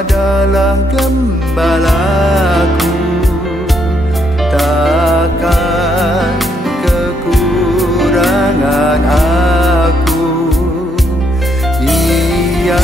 adalah gembalaku, takkan kekurangan aku. Ia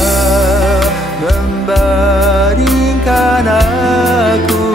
membaringkan aku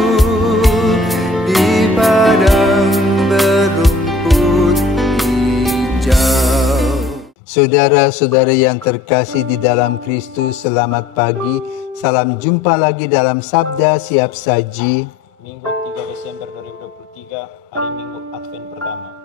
di padang berumput hijau. Saudara-saudara yang terkasih di dalam Kristus, selamat pagi. Salam jumpa lagi dalam Sabda Siap Saji. Minggu 3 Desember 2023, hari Minggu Advent pertama.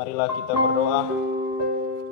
Marilah kita berdoa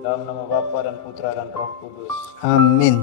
dalam nama Bapa dan Putra dan Roh Kudus. Amin.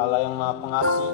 Allah yang Maha Pengasih,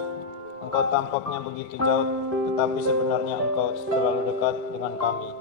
Engkau tampaknya begitu jauh, tetapi sebenarnya Engkau selalu dekat dengan kami.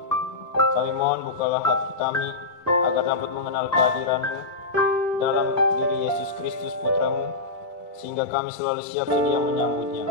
Kami mohon bukalah hati kami agar dapat mengenal kehadiran-Mu dalam diri Yesus Kristus Putra-Mu, sehingga kami selalu siap sedia menyambutnya.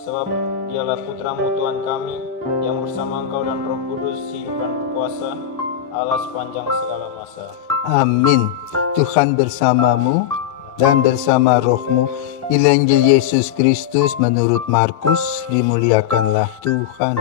Sebab Dialah Putra-Mu Tuhan kami, yang bersama Engkau dan Roh Kudus hidup dan berkuasa Allah sepanjang segala masa. Amin. Tuhan bersamamu dan bersama rohmu. Injil Yesus Kristus menurut Markus, dimuliakanlah Tuhan.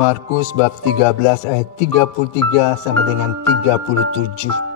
Markus bab 13 ayat 33 sampai dengan 37.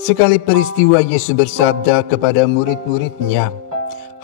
Sekali peristiwa Yesus bersabda kepada murid-muridnya,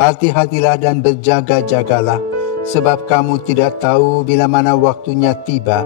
"Hati-hatilah dan berjaga-jagalah, sebab kamu tidak tahu bila mana waktunya tiba."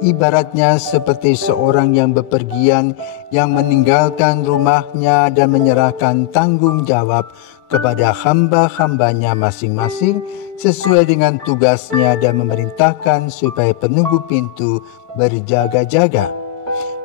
Ibaratnya seperti seorang yang bepergian, yang meninggalkan rumahnya dan menyerahkan tanggung jawab kepada hamba-hambanya masing-masing sesuai dengan tugasnya dan memerintahkan supaya penunggu pintu berjaga-jaga.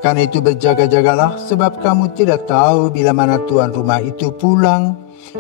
Karena itu berjaga-jagalah, sebab kamu tidak tahu bila mana tuan rumah itu pulang,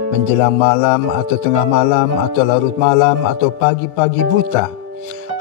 menjelang malam atau tengah malam atau larut malam atau pagi-pagi buta.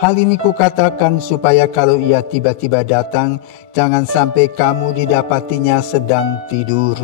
Hal ini kukatakan supaya kalau ia tiba-tiba datang, jangan sampai kamu didapatinya sedang tidur.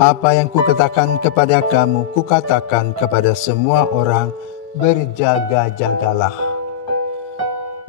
Apa yang kukatakan kepada kamu, kukatakan kepada semua orang, berjaga-jagalah.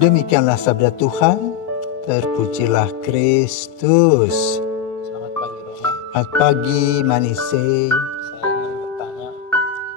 Demikianlah sabda Tuhan. Terpujilah Kristus. Selamat pagi Romo. Selamat pagi Manise. Saya ingin bertanya,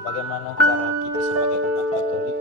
bagaimana cara kita sebagai umat Katolik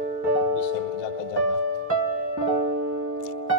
bisa berjaga-jaga?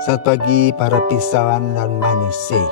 Selamat pagi para pisawan dan Manise.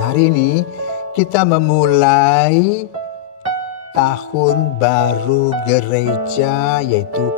Hari ini kita memulai tahun baru gereja, yaitu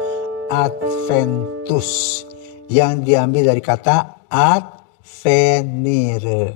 Adventus, yang diambil dari kata advenire.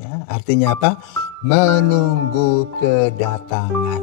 Ya, artinya apa? Menunggu kedatangan.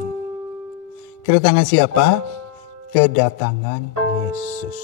Kedatangan siapa? Kedatangan Yesus.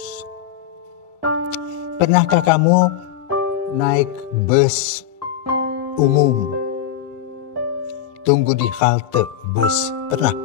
Pernahkah kamu naik bus umum? Tunggu di halte bus. Pernah?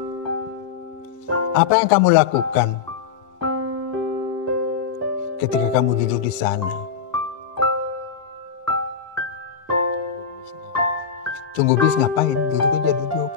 Apa yang kamu lakukan ketika kamu duduk di sana? Tunggu bis ngapain? Duduk aja, duduk.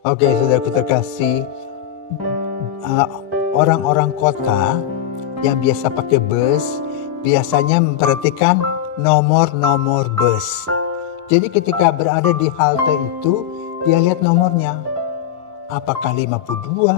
Oke, saudaraku terkasih, orang-orang kota yang biasa pakai bus biasanya memperhatikan nomor-nomor bus. Jadi ketika berada di halte itu, dia lihat nomornya. Apakah 52,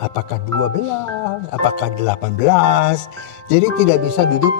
apakah 12, apakah 18. Jadi tidak bisa duduk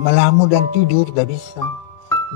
melamun dan tidur, tidak bisa.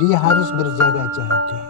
Dia harus berjaga-jaga.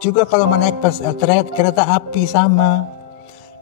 Juga kalau menaik kereta api sama.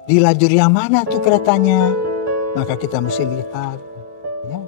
Di lajur yang mana tuh keretanya? Maka kita mesti lihat. Ya.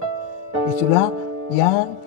Itulah yang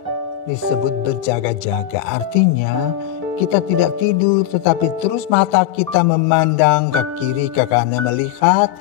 disebut berjaga-jaga. Artinya kita tidak tidur, tetapi terus mata kita memandang ke kiri ke kanan, melihat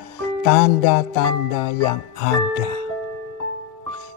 tanda-tanda yang ada.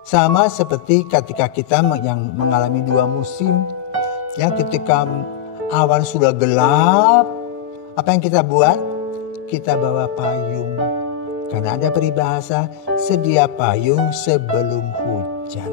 Sama seperti ketika kita yang mengalami dua musim. Ya, ketika awan sudah gelap, apa yang kita buat? Kita bawa payung. Karena ada peribahasa, sedia payung sebelum hujan.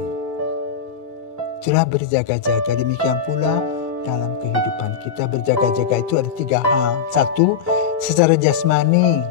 Itulah berjaga-jaga. Demikian pula dalam kehidupan kita, berjaga-jaga itu ada 3 hal. 1, secara jasmani,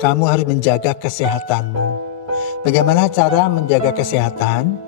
kamu harus menjaga kesehatanmu. Bagaimana cara menjaga kesehatan?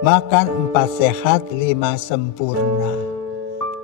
Makan 4 sehat 5 sempurna.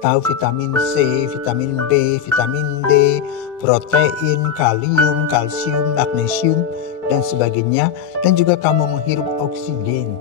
tahu vitamin C, vitamin B, vitamin D, protein, kalium, kalsium, magnesium, dan sebagainya. Dan juga kamu menghirup oksigen.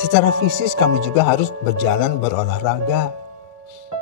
Secara fisik kamu juga harus berjalan, berolahraga,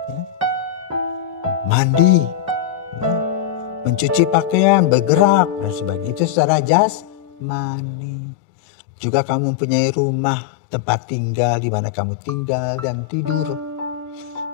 ya. Mandi, ya. Mencuci pakaian, bergerak, dan sebagainya. Itu secara jasmani. Juga kamu mempunyai rumah, tempat tinggal di mana kamu tinggal dan tidur.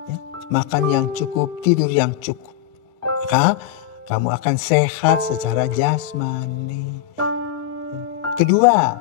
Ya. Makan yang cukup, tidur yang cukup. Maka kamu akan sehat secara jasmani. Kedua,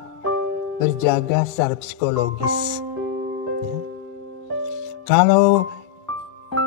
berjaga secara psikologis. Ya. Kalau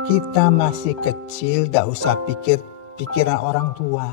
kita masih kecil, tidak usah pikiran orang tua.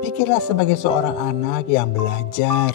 Pikirlah sebagai seorang anak yang belajar,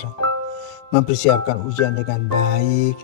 mempersiapkan ujian dengan baik,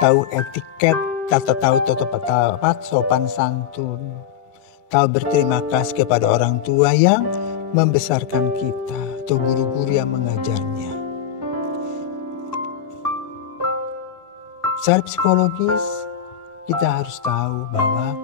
tahu etiket, tahu sopan santun, tahu berterima kasih kepada orang tua yang membesarkan kita atau guru-guru yang mengajarnya. Secara psikologis kita harus tahu bahwa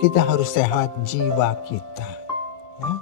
kita harus sehat jiwa kita. Ya.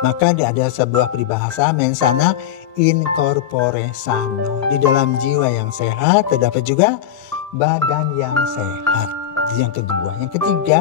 Maka ada sebuah peribahasa mens sana in corpore sano. Di dalam jiwa yang sehat terdapat juga badan yang sehat. Itu yang kedua. Yang ketiga,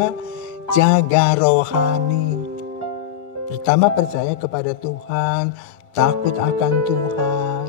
jaga rohani. Pertama, percaya kepada Tuhan, takut akan Tuhan.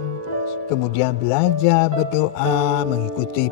Kemudian belajar berdoa, mengikuti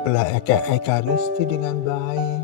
ekaristi dengan baik.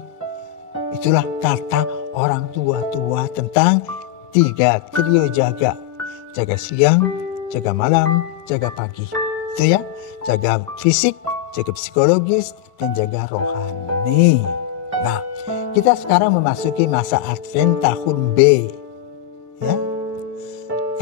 Itulah kata orang tua-tua tentang 3 trio jaga. Jaga siang, jaga malam, jaga pagi. Itu ya, jaga fisik, jaga psikologis, dan jaga rohani. Nah, kita sekarang memasuki masa Advent tahun B. Ya,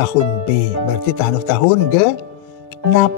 tahun B, berarti tahun genap.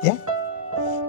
Ya,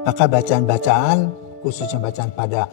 maka bacaan-bacaan, khususnya bacaan pada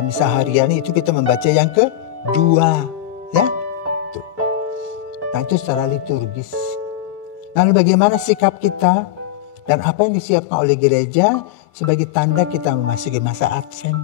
misa harian itu kita membaca yang kedua, ya. Tuh. Nah, itu secara liturgis. Lalu bagaimana sikap kita dan apa yang disiapkan oleh gereja sebagai tanda kita memasuki masa Advent?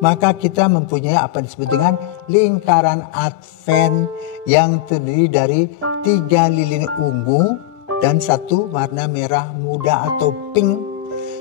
Maka kita mempunyai apa yang disebut dengan lingkaran Advent yang terdiri dari 3 lilin ungu dan 1 warna merah muda atau pink.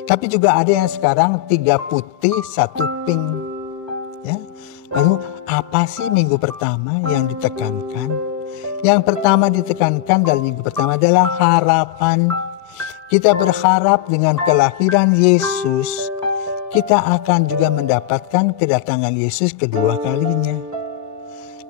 Tapi juga ada yang sekarang 3 putih, 1 pink. Ya. Lalu apa sih minggu pertama yang ditekankan? Yang pertama ditekankan dalam minggu pertama adalah harapan. Kita berharap dengan kelahiran Yesus, kita akan juga mendapatkan kedatangan Yesus kedua kalinya.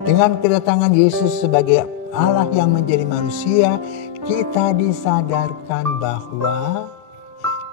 Dengan kedatangan Yesus sebagai Allah yang menjadi manusia, kita disadarkan bahwa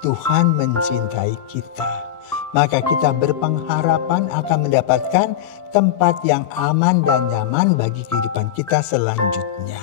Tuhan mencintai kita. Maka kita berpengharapan akan mendapatkan tempat yang aman dan nyaman bagi kehidupan kita selanjutnya.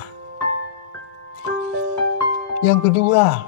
Yang kedua,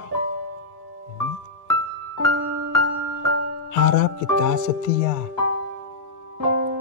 harap kita setia.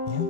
Ya.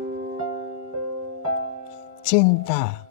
Cinta.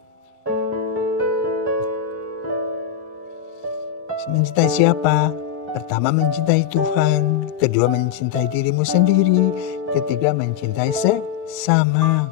Mencintai siapa? Pertama, mencintai Tuhan. Kedua, mencintai dirimu sendiri. Ketiga, mencintai sesama.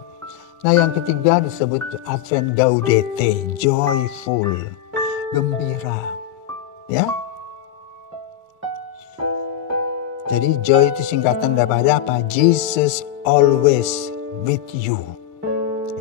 Nah, yang ketiga disebut Advent Gaudete, joyful, gembira. Ya. Jadi joy itu singkatan daripada apa? Jesus always with you.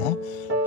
Ya.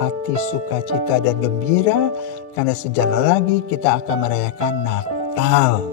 Hati sukacita dan gembira karena sejalan lagi kita akan merayakan Natal.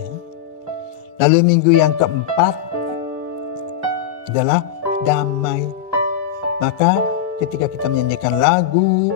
Ya. Lalu minggu yang keempat adalah damai. Maka ketika kita menyanyikan lagu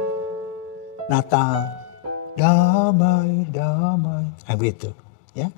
Natal, damai, damai, begitu. Ya,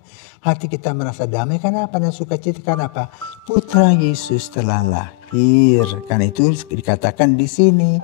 hati kita merasa damai karena apa? Dan sukacita karena apa? Putra Yesus telah lahir. Karena itu dikatakan di sini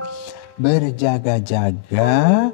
berjaga-jaga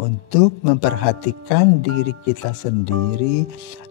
untuk memperhatikan diri kita sendiri.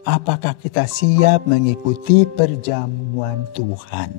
Apakah kita siap mengikuti perjamuan Tuhan?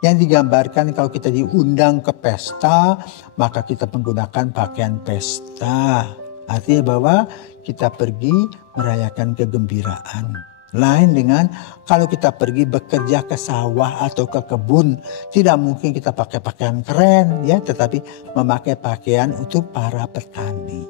Yang digambarkan kalau kita diundang ke pesta, maka kita menggunakan pakaian pesta. Artinya bahwa kita pergi merayakan kegembiraan. Lain dengan kalau kita pergi bekerja ke sawah atau ke kebun, tidak mungkin kita pakai pakaian keren ya, tetapi memakai pakaian untuk para petani.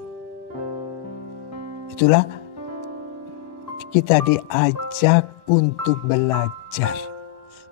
Itulah kita diajak untuk belajar,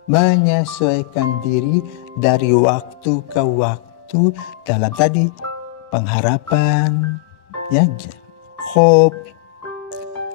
menyesuaikan diri dari waktu ke waktu dalam tadi pengharapan, ya, hope,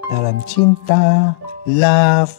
dalam cinta, love,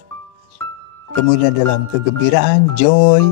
kemudian dalam kegembiraan, joy,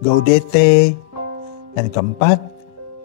gaudete, dan keempat,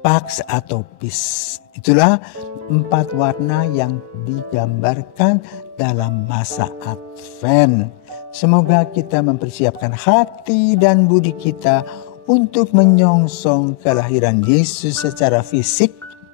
pax atau peace. Itulah 4 warna yang digambarkan dalam masa Advent. Semoga kita mempersiapkan hati dan budi kita untuk menyongsong kelahiran Yesus secara fisik,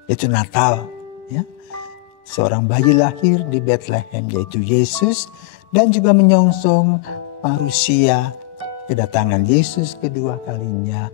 yaitu Natal. Ya. Seorang bayi lahir di Bethlehem, yaitu Yesus, dan juga menyongsong parusia kedatangan Yesus kedua kalinya,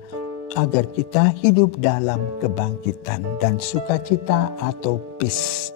agar kita hidup dalam kebangkitan dan sukacita atau peace.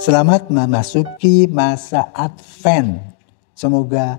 Selamat memasuki masa Advent. Semoga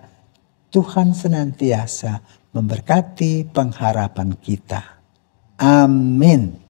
Tuhan senantiasa memberkati pengharapan kita. Amin.